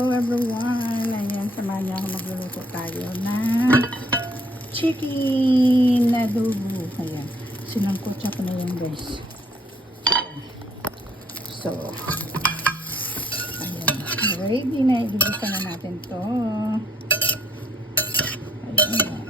Hello everyone! Ayan, samahan niyo ako magluluto tayo ng chicken adobo. Ayan, sinangkotsa ko na yan guys. So, ayan, ready na. Igigisa na natin to. Ayan.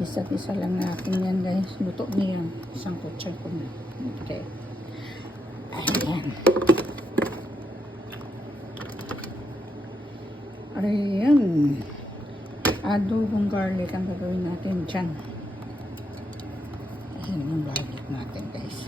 Gisa-gisa lang natin yan guys. Luto niya yan. Sangkotsa ko na. Okay. Ayan. Ayan. Adobong garlic ang gagawin natin dyan. Ayan yung garlic natin guys.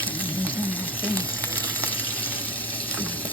Ayan natin.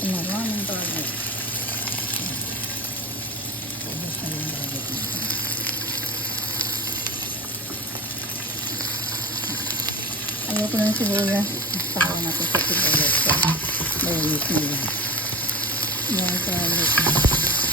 Maraming garlic. Ubus na yung garlic natin. Ayaw ko ng sibuyas. Sawa natin sa sibuyas. So, garlic na yan. Yung garlic.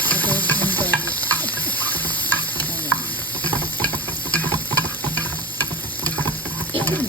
Yung garlic. Ayan.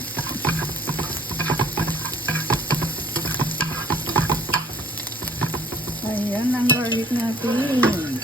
Ayan ang garlic natin.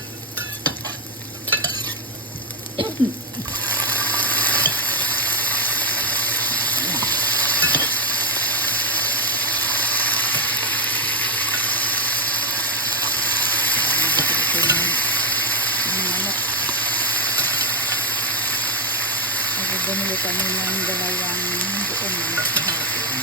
Bumili kami ng dalawang buong manok sa hapon.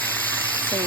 So,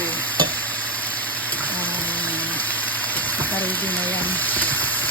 nakaready na yan.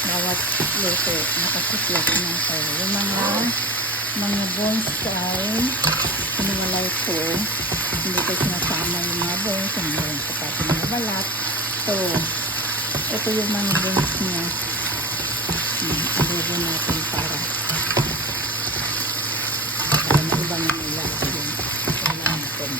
Bawat luto, nakasiklap na. So, yung mga bones ay piniwalay ko. Hindi ko sinasama yung mga bones. Yung bones sa pati mga balat. So, ito yung mga bones niya. Adobo natin para maibang na nila yung natin.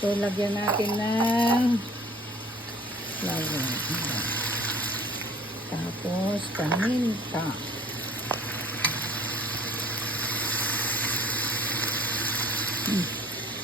So, lagyan natin ng flour. Tapos, paminta.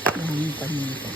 Daming paminta.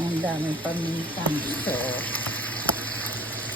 Ang daming paminta. So,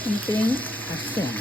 kunting asin.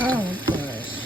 Oh, of course.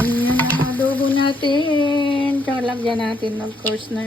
Ayan ang adobo natin. Tsaka lagyan natin of course na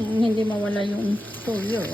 hindi mawala yung toyo.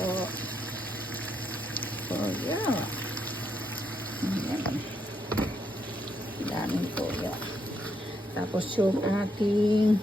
Toyo. Ayan. Daming toyo. Tapos yung ating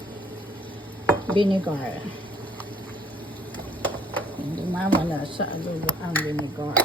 vinegar. Hindi mawala sa adobo ang vinegar.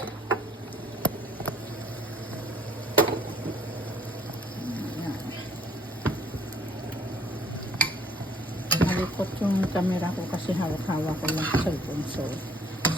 Nalikot yung camera ko kasi hawak-hawak ko lang sa cellphone. So,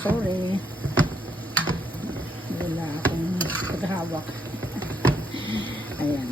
sorry. Wala akong paghawak. Ayan.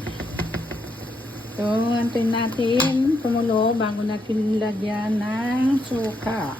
So, antin natin kumulo bago natin lagyan ng suka.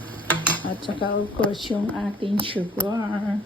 At saka of course yung ating sugar.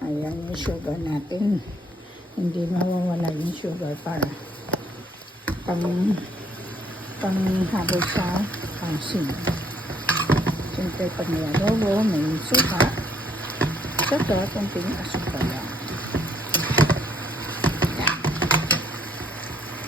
Ayan yung sugar natin. Hindi mawawala yung sugar para panghabol sa pangsin. Siyempre pag may adobo, may suka, saka kunting asukal lang.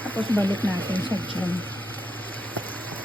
Tapos balik natin sa dyan.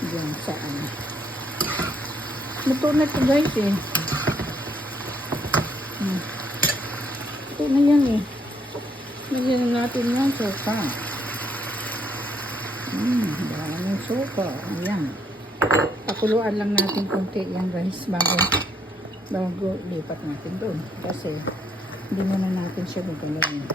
Diyan sa ano. Luto na ito guys eh. Luto na yan eh. Bigyan natin yung suka. Daming suka. Ayan. Pakuluan lang natin konti yan guys bago lipat natin doon. Kasi hindi muna natin siya gagawin.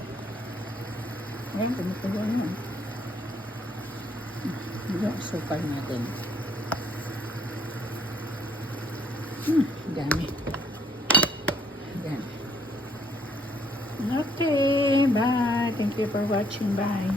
Ayan, kumukulo na. Yung suka natin. Dami. Okay, bye. Thank you for watching. Bye.